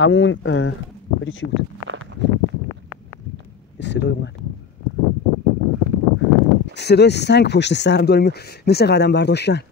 همون ولی چی بود؟ صدای اومد، صدای سنگ پشت سرم داره مثل قدم برداشتن.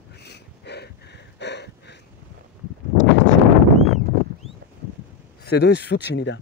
صدای سوت شنیدم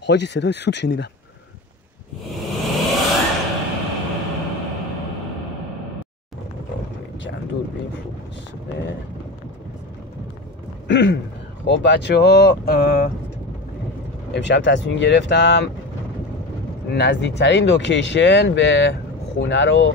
حاجی، صدای سوت شنیدم. چند دور به این فوتسونه. خب بچه ها، امشب تصمیم گرفتم نزدیکترین لوکیشن به خونه رو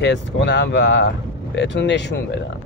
تست کنم و بهتون نشون بدم.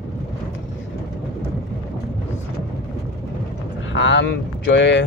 هم جای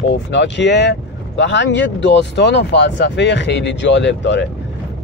خوفناکیه و هم یه داستان و فلسفه خیلی جالب داره.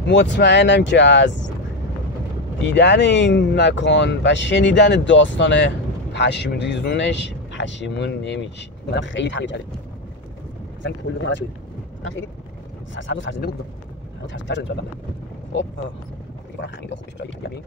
مطمئنم که از دیدن این مکان و شنیدن داستان پشیمون ریزونش پشیمون نمیشی. من خیلی تغییر کرده. مثلا کل بگم عوض شده. من خیلی سرد و سرزنده بودم. من ترس شدم جدا. خب دیگه برام همین خوبش جایی میگم.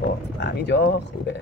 خب همینجا خوبه.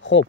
خب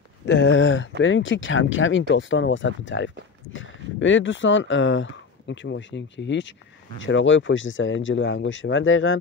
بریم که کم کم این داستان رو واسهتون تعریف کنم. ببینید دوستان، اون که ماشین که هیچ، چراغای پشت سر این جلو انگشت من دقیقاً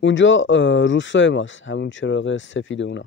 اونجا روستای ماست، همون چراغ سفید اونا،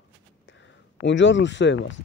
اونجا روستای ماست.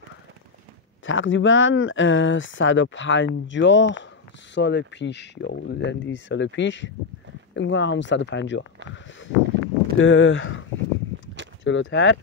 تقریباً 150 سال پیش یا حدوداً 200 سال پیش، فکر می‌کنم همون 150 جلوتر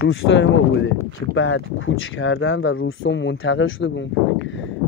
روستای ما بوده که بعد کوچ کردن و روستا منتقل شده به اون پایین.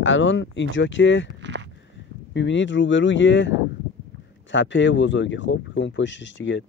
الان اینجا که میبینید روبروی تپه بزرگه، خب که اون پشتش دیگه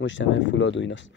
مجتمع فولاد و ایناست.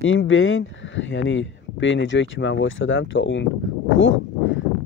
این بین، یعنی بین جایی که من وایسادم تا اون کوه،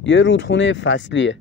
یه رودخونه فصلیه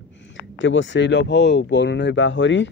که با سیلاب ها و بارون های بهاری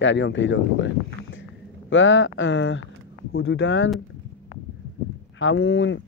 جریان پیدا میکنه و حدوداً همون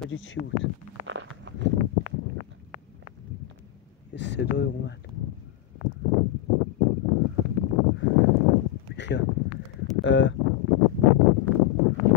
حاجی چی بود؟ یه صدای اومد بیخیال.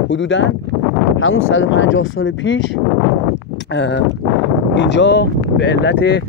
حدوداً همون 150 سال پیش اینجا به علت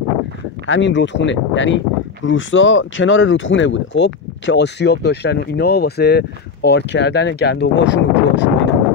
همین رودخونه، یعنی روستا کنار رودخونه بوده، خب که آسیاب داشتن و اینا واسه آرد کردن گندماشون و جوهاشون و اینا.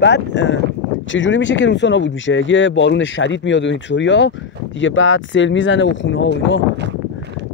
بعد چجوری میشه که روستا نابود میشه؟ یه بارون شدید میاد و اینطوریا دیگه، بعد سیل میزنه و خونه ها و اینا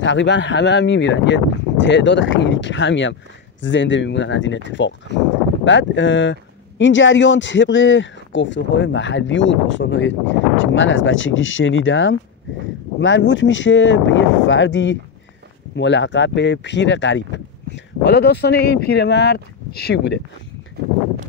تقریبا همه هم میمیرن، یه تعداد خیلی کمی هم زنده میمونن از این اتفاق. بعد این جریان طبق گفته‌های محلی و داستان‌هایی که من از بچگی شنیدم مربوط میشه به یه فردی ملقب به پیر غریب. حالا داستان این پیرمرد چی بوده؟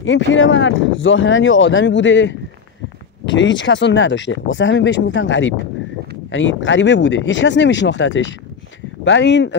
این پیرمرد ظاهراً یه آدمی بوده که هیچ کس رو نداشته، واسه همین بهش میگفتن غریب، یعنی غریبه بوده، هیچ کس نمیشناختتش. بعد این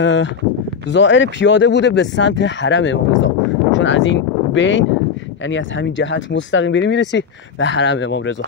زائر پیاده بوده به سمت حرم امام رضا، چون از این بین، یعنی از همین جهت مستقیم بری میرسی به حرم امام رضا.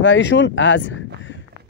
و ایشون از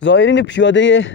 زائرین پیاده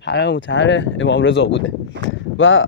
حرم مطهر امام رضا بوده و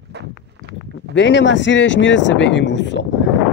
بین مسیرش میرسه به این روستا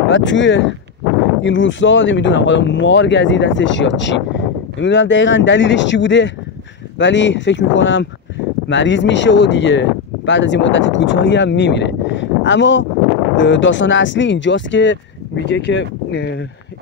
و توی این روستا نمیدونم حالا مار گزیدتش یا چی، نمیدونم دقیقاً دلیلش چی بوده، ولی فکر میکنم مریض میشه و دیگه بعد از این مدت کوتاهی هم میمیره. اما داستان اصلی اینجاست که میگه که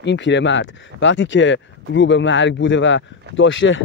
این پیرمرد وقتی که رو به مرگ بوده و داشته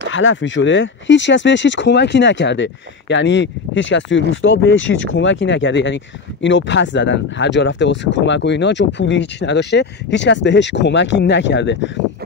تلف میشده، هیچ کس بهش هیچ کمکی نکرده، یعنی هیچ کس توی روستا بهش هیچ کمکی نکرده، یعنی اینو پس زدن، هر جا رفته واسه کمک و اینا، چون پولی هیچ نداشته هیچ کس بهش کمکی نکرده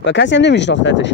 و کسی هم نمیشناختتش.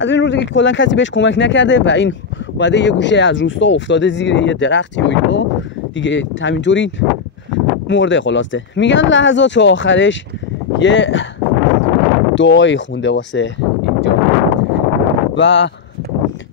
از این رو دیگه کلا کسی بهش کمک نکرده و این اومده یه گوشه از روستا افتاده زیر یه درختی و اینا دیگه، همینطوری مرده. خلاصه میگن لحظات آخرش یه دعایی خونده واسه اینجا و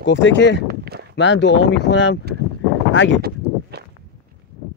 گفته که من دعا میکنم اگه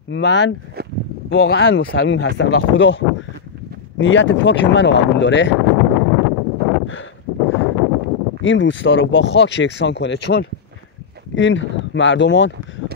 من واقعا مسلمون هستم و خدا نیت پاک منو قبول داره، این روستا رو با خاک یکسان کنه، چون این مردمان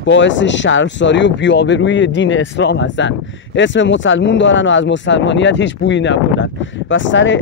باعث شرمساری و بی‌آبرویی دین اسلام هستن. اسم مسلمون دارن و از مسلمانیت هیچ بویی نبردن و سر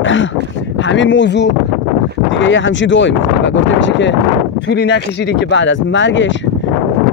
همین موضوع دیگه یه همچین دعایی میکنه و گفته میشه که طولی نکشیده که بعد از مرگش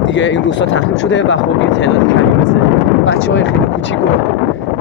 دیگه این روستا تخریب شده و خب یه تعداد کمی مثل بچه‌های خیلی کوچیک و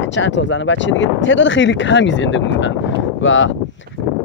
چند تا زن و بچه دیگه تعداد خیلی کمی زنده موندن و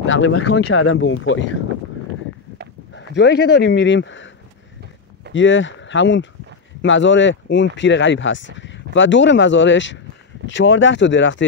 نقل مکان کردن به اون پایین. جایی که داریم میریم یه همون مزار اون پیر غریب هست و دور مزارش 14 تا درخت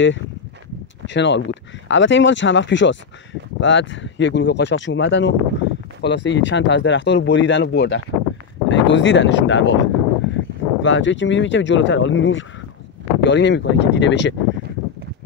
چنار بود. البته این مال چند وقت پیش است. بعد یه گروه قاچاقچی اومدن و خلاصه یه چند تا از درخت‌ها رو بریدن و بردن، یعنی دزدیدنشون در واقع. و جایی که می‌بینیم که جلوتر، حالا نور یاری نمی‌کنه که دیده بشه،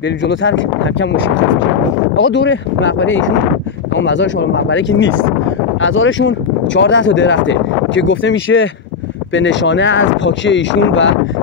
بریم جلوتر کم کم مشخص میشه. آقا دور مقبره ایشون، اما مزارشون مقبره که نیست، مزارشون 14 تا درخته که گفته میشه به نشانه از پاکی ایشون و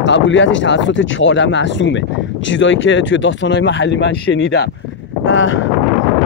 قبولیتش توسط 14 معصومه، چیزایی که توی داستان‌های محلی من شنیدم.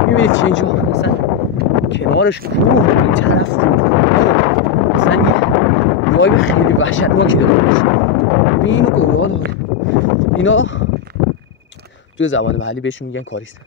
میبینید که اینجا مثلا کنارش کوه، این طرف کوه، مثلا یه وایب خیلی وحشتناکی داره. اینو گویا داره. اینا توی زبان محلی بهشون میگن کاریست.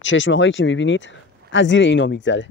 چشمه هایی که میبینید از زیر اینا میگذره.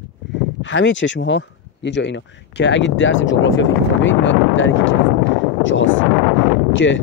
همه چشمه ها یه جا اینا که اگه درس جغرافیا فکر کنید اینا در یکی از جاست که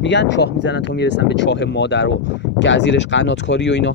میگن چاه میزنن تا میرسن به چاه مادر و که از زیرش قناتکاری و اینا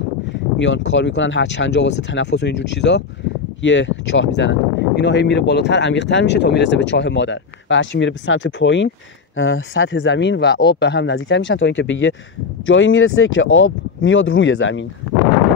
میان کار میکنن، هر چند جا واسه تنفس و اینجور چیزا یه چاه میزنن. اینا هی میره بالاتر، عمیق‌تر میشه تا میرسه به چاه مادر و هرچی میره به سمت پایین سطح زمین و آب به هم نزدیکتر میشن تا اینکه به یه جایی میرسه که آب میاد روی زمین،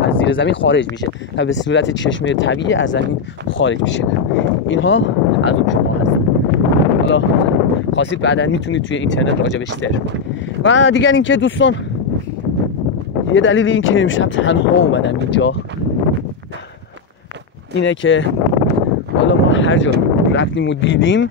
از زیر زمین خارج میشه و به صورت چشمه طبیعی از زمین خارج میشه. اینها از اون شما هستن. حالا خواستید بعدا میتونید توی اینترنت راجبش سرچ کنید. و دیگر اینکه دوستان، یه دلیل این که امشب تنها اومدم اینجا اینه که حالا ما هر جا رفتیم و دیدیم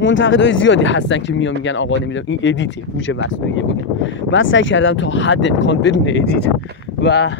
منتقدای زیادی هستن که میان میگن آقا نمیدونم این ادیته، هوش مصنوعیه بود. من سعی کردم تا حد امکان بدون ادیت و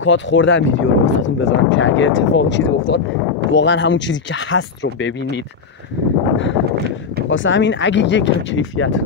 کات خوردن ویدیو رو واسهتون بذارم که اگه اتفاق چیزی افتاد واقعا همون چیزی که هست رو ببینید. واسه همین اگه یک رو کیفیت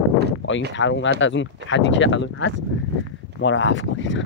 این تر اومد از اون حدی که الان هست ما رو عفو کنید.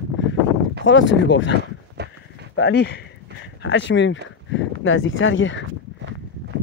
خلاص میگفتم، ولی هرچی میریم نزدیکتر یه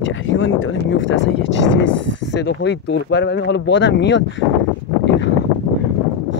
جریانی داره میفته، اصلا یه چیزی صداهای دور بر من، حالا بادم میاد، این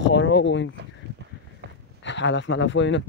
خارا و این علف ملف ها اینا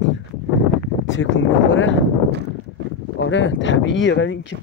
تکون میخوره. آره طبیعیه، ولی این که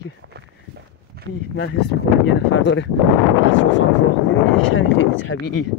من حس میکنم یه نفر داره اطرافم راه میره، یه کمی خیلی طبیعی.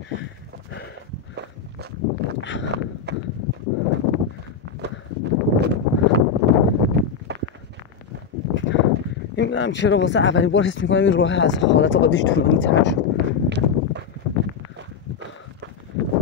نمیدونم چرا واسه اولین بار حس میکنم این راه از حالت عادیش طولانی تر شد.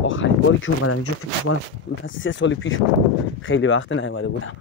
آخرین باری که اومدم اینجا فکر کنم 3 سال پیش بود، خیلی وقت نیومده بودم.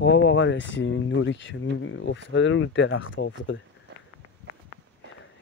خب آقا رسیم، نوری که افتاده رو درخت ها افتاده،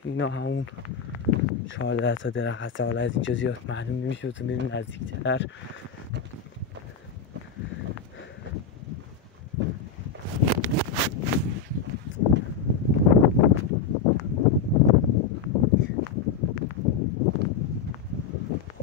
اینا همون 14 تا درخت هست. حالا از اینجا زیاد معلوم نمیشه، تو بریم نزدیکتر.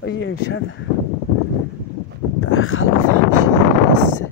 آیه امشب برخلاف همیشه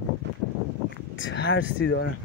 ترسی دارم.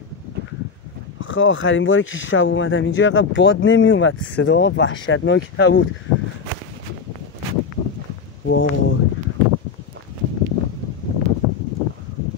آخرین باری که شب اومدم اینجا اینقدر باد نمی اومد، صدا وحشتناک نبود. وای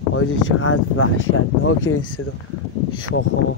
آجی چقدر وحشتناک این صدا، شاخه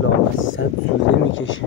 لامصب زوزه میکشه.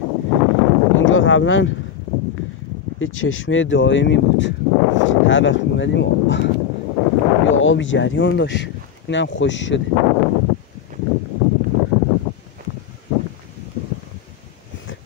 اینجا قبلا یه چشمه دائمی بود، هر وقت میمدیم یا آبی جریان داشت. اینم خوش شده.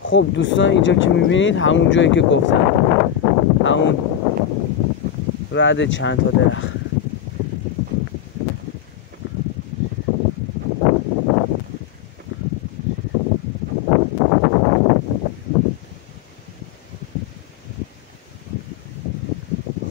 خب دوستان اینجا که میبینید همون جایی که گفتم، همون رد چند تا درخت.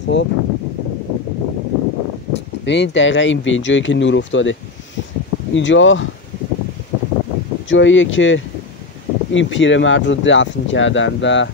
خب ببینید دقیقا این به جایی که نور افتاده، اینجا جاییه که این پیرمرد رو دفن کردن و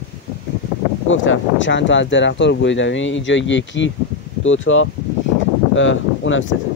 گفتم چند تا از درخت‌ها رو بریدن. اینجا یکی دو تا، اونم سه تا.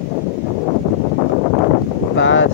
بعد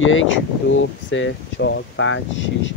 1 2 3 4 5 6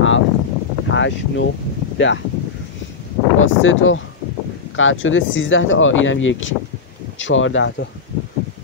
7 8 9 10 با 3 تا قطع شده 13 تا. اینم یکی 14 تا.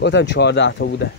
گفتم 14 تا بودن.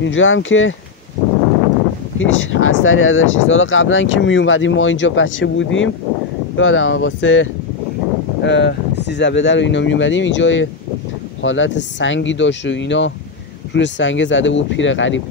اینجا هم که هیچ اثری ازش نیست. حالا قبلا که می اومدیم ما اینجا بچه بودیم، یادم واسه سیزده رو اینا می اومدیم، اینجا حالت سنگی داشت و اینا روی سنگ زده بود پیر غریب.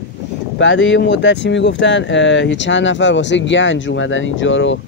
بعد یه مدتی میگفتن یه چند نفر واسه گنج اومدن اینجا رو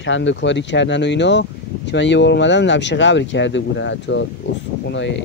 کنده‌کاری کردن و اینا، که من یه بار اومدم نبش قبر کرده بودن حتی استخونای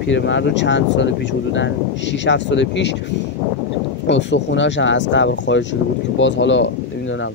پیرمرد رو چند سال پیش، حدوداً 6 7 سال پیش استخوناش هم از قبر خارج شده بود، که باز حالا نمیدونم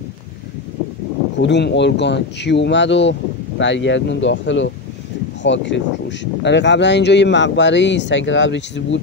کدوم ارگان کی اومد و برگردون داخل و خاک ریخت روش. ولی قبلا اینجا یه مقبره سنگ قبری چیزی بود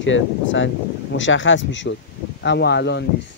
که مثلا مشخص میشد، اما الان نیست.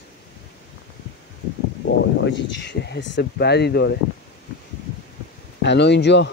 وای حاجی چه حس بدی داره. الان اینجا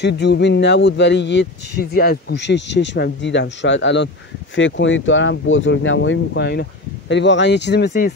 توی دوربین نبود ولی یه چیزی از گوشه چشمم دیدم. شاید الان فکر کنید دارم بزرگ نمایی میکنم اینا، ولی واقعا یه چیزی مثل یه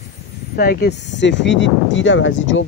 سگ سفیدی دیدم از اینجا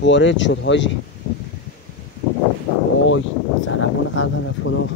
وارد شد حاجی. وای ضربان قلبم رفت،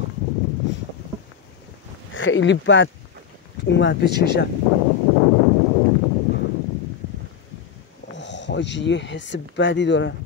خیلی بد اومد به چشم حاجی. یه حس بدی دارم،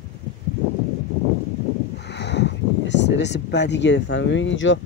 استرس بدی گرفتم. ببین اینجا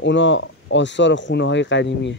اونا آثار خونه های قدیمیه.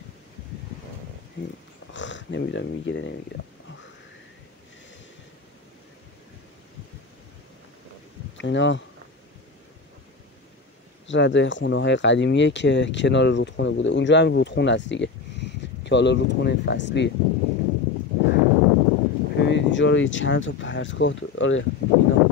نمیدونم میگیره نمیگیره. اینا رد خونه های قدیمیه که کنار رودخونه بوده. اونجا هم رودخونه هست دیگه، که حالا رودخونه فصلیه. ببینید اینجا رو یه چند تا پرتگاه داره اینا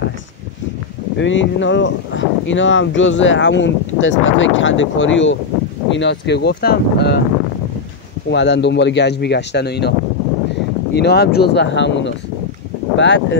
هست. ببینید اینا هم جزء همون قسمت های کنده‌کاری و ایناست که گفتم اومدن دنبال گنج میگشتن و اینا هم جزء هموناست. بعد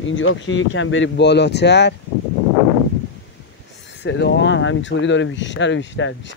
اینجا که یکم بری بالاتر صدا هم همینطوری داره بیشتر و بیشتر میشه.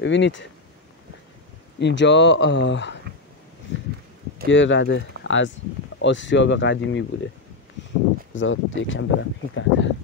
ببینید اینجا یه رده از آسیاب قدیمی بوده. بذار یکم برم این برتر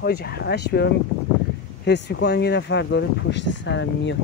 حاجی. همش برم حس میکنم یه نفر داره پشت سرم میاد.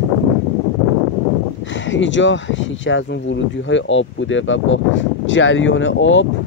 اینجا یکی از اون ورودی های آب بوده و با جریان آب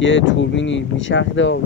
یه توربینی میچرخیده و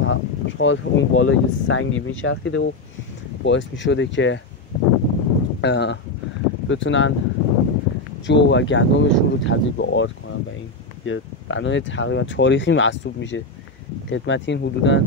حال اون بالا یه سنگی میچرخیده و باعث میشده که بتونن جو و گندمشون رو تبدیل به آرد کنن و این یه بنای تقریبا تاریخی محسوب میشه. قدمت این حدوداً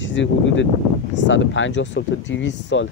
چیزی حدود 150 سال تا 200 سال.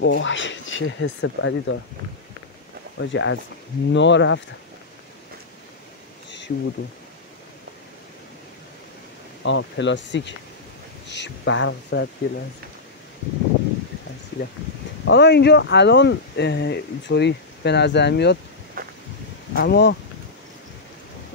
وای چه حس بدی دارم واجه. از نا رفتم. چی بود اون؟ پلاستیک برق زد یه لحظه. حالا اینجا الان اینطوری به نظر میاد، اما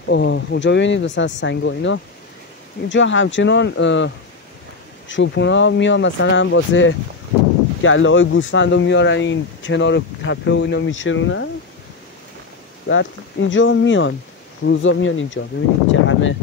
اونجا ببینید مثلا سنگ و اینا. اینجا همچنان چوپونا میان مثلا واسه گله های گوسفند رو میارن این کنار تپه و اینا میچرونن. بعد اینجا میان روزا میان اینجا. ببینید که همه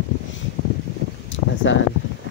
مثلا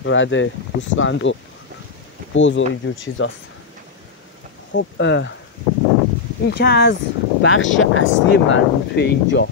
رد گوسفند و بوز و اینجور چیزاست. خب این که از بخش اصلی مربوط به اینجا،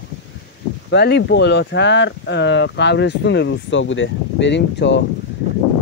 ولی بالاتر قبرستون روستا بوده. بریم تا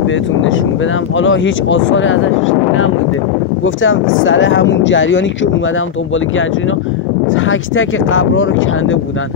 بهتون نشون بدم. حالا هیچ آثاری ازش نمونده. گفتم سر همون جریانی که اومدم دنبال گنج اینا تک تک قبرها رو کنده بودن.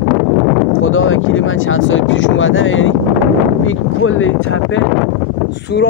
خدا وکیلی من چند سال پیش اومدم، یعنی یک کل تپه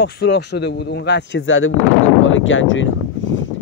سوراخ شده بود اونقدر که زده بود دنبال گنج اینا.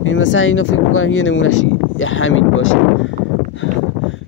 این مثلا اینو فکر میکنم یه نمونهش همین باشه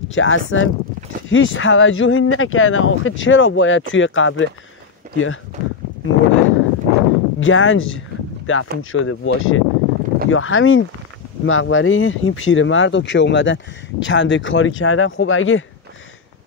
که اصلا هیچ توجهی نکردم. آخه چرا باید توی قبر یه مورد گنج دفن شده باشه؟ یا همین مقبره این پیرمرد رو که اومدن کنده کاری کردن، خب اگه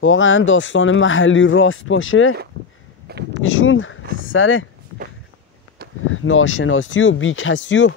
واقعا داستان محلی راست باشه، ایشون سر ناشناسی و بیکسی و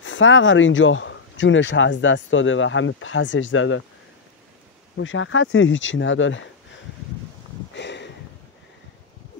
فقر اینجا جونش از دست داده و همه پسش زدن. مشخصی هیچی نداره.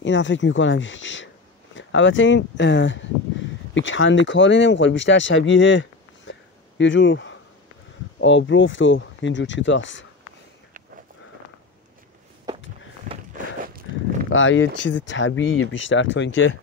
اینا فکر میکنم یکی. البته این به کنده کاری نمیخوره، بیشتر شبیه یه جور آبرفت و اینجور چیزاست و یه چیز طبیعیه بیشتر تا اینکه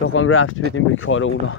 بخوام رفت بدیم به کار اونا.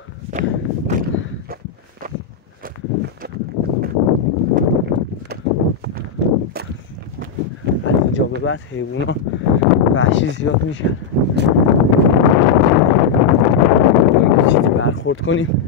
از اینجا به بعد حیوونا وحشی زیاد میشن. باید چیزی برخورد کنیم،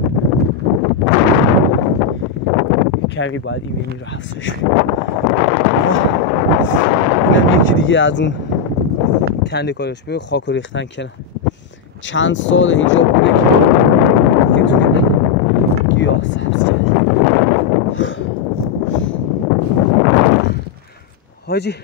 کمی باید ایمنی رو حفظش کنیم. اینم یکی دیگه از اون کنده کارش. ببین خاک رو ریختن کنن. چند سال اینجا بوده که یه دونه گیاه سبز کرد. حاجی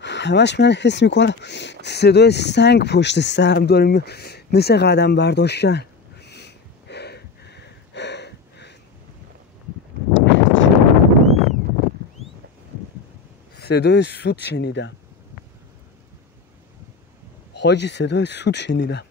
همش من حس میکنم صدای سنگ پشت سرم داره میاد، مثل قدم برداشتن. صدای سوت شنیدم حاجی، صدای سوت شنیدم.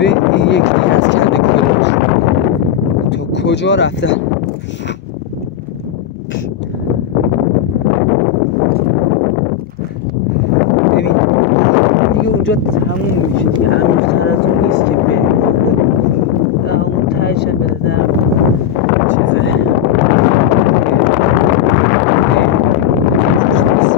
این یک دیگه از کنده کارش تا کجا رفتن. ببین دیگه اونجا تموم میشه دیگه، عمیق‌تر از اون نیست که بریم. اون تهش هم به نظرم چیزه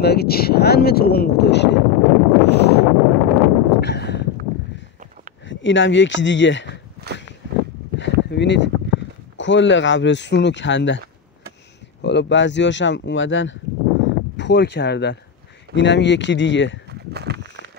مگه چند متر عمق داشته. اینم یکی دیگه. ببینید کل قبرستون رو کندن، حالا بعضیاش هم اومدن پر کردن. اینم یکی دیگه،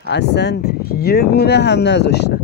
اصلا یه گونه هم نذاشتن.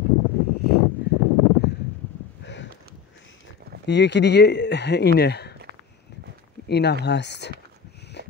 یکی دیگه اینم هست.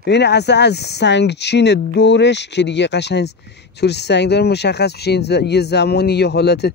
ببین اصلا از سنگچین دورش که دیگه قشنگ طور سنگ داره مشخص میشه این یه زمانی یه حالت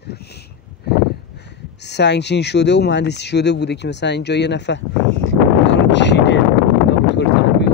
سنگچین شده و مهندسی شده بوده که مثلا اینجا یه نفر رو چیده، اینا طور تنبیه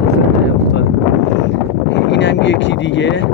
افتاده. اینم یکی دیگه.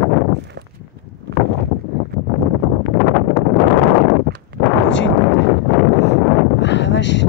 همش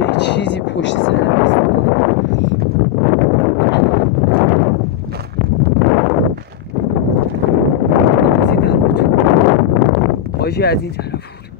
یه چیزی پشت سر هست. حاجی از این طرف بود.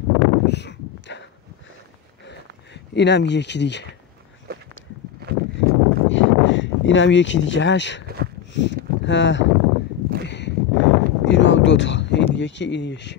اینم یکی دیگه. اینم یکی دیگه هش. اینا دوتا، این یکی این یکی.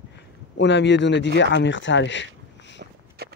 اونم یه دونه دیگه عمیق ترش.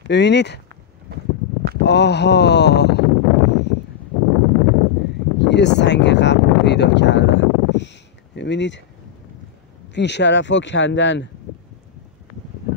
ببینید آها یه سنگ قبر پیدا کردن. ببینید بی شرف ها کندن.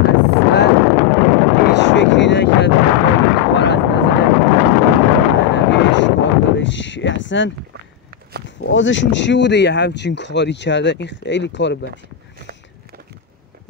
اصلا هیچ فکری نکردن اصلا فازشون چی بوده یه همچین کاری کردن؟ این خیلی کار بدی.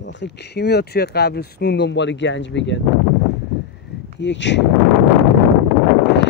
آخه کی میاد توی قبرستون دنبال گنج بگرد؟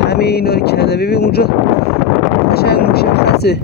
همه اینا رو کردن. ببین اونجا قشنگ مشخصه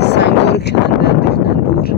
سنگا رو کندن ریختن دور.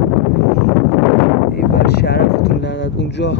این بر شرفتون لعنت. اونجا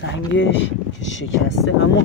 سنگش که شکسته اما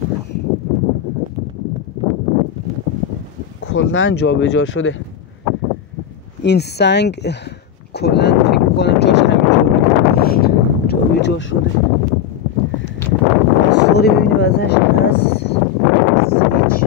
کلن جا به جا شده. این سنگ کلن فکر میکنم جاش همینجا بود، جا به جا شده. آثاری ببینیم ازش هست چی؟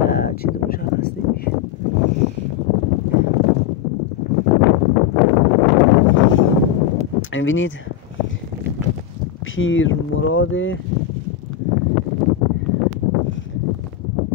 نه چیز مشخص نمیشه. ببینید پیر مراد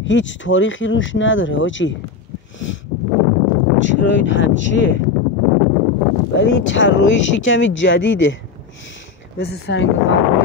هیچ تاریخی روش نداره حاجی. چرا این همچیه؟ ولی این طراحیش کمی جدیده، مثل سنگ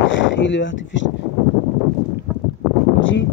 خیلی وقتی پیش. حاجی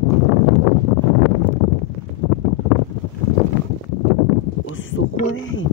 استخوانه این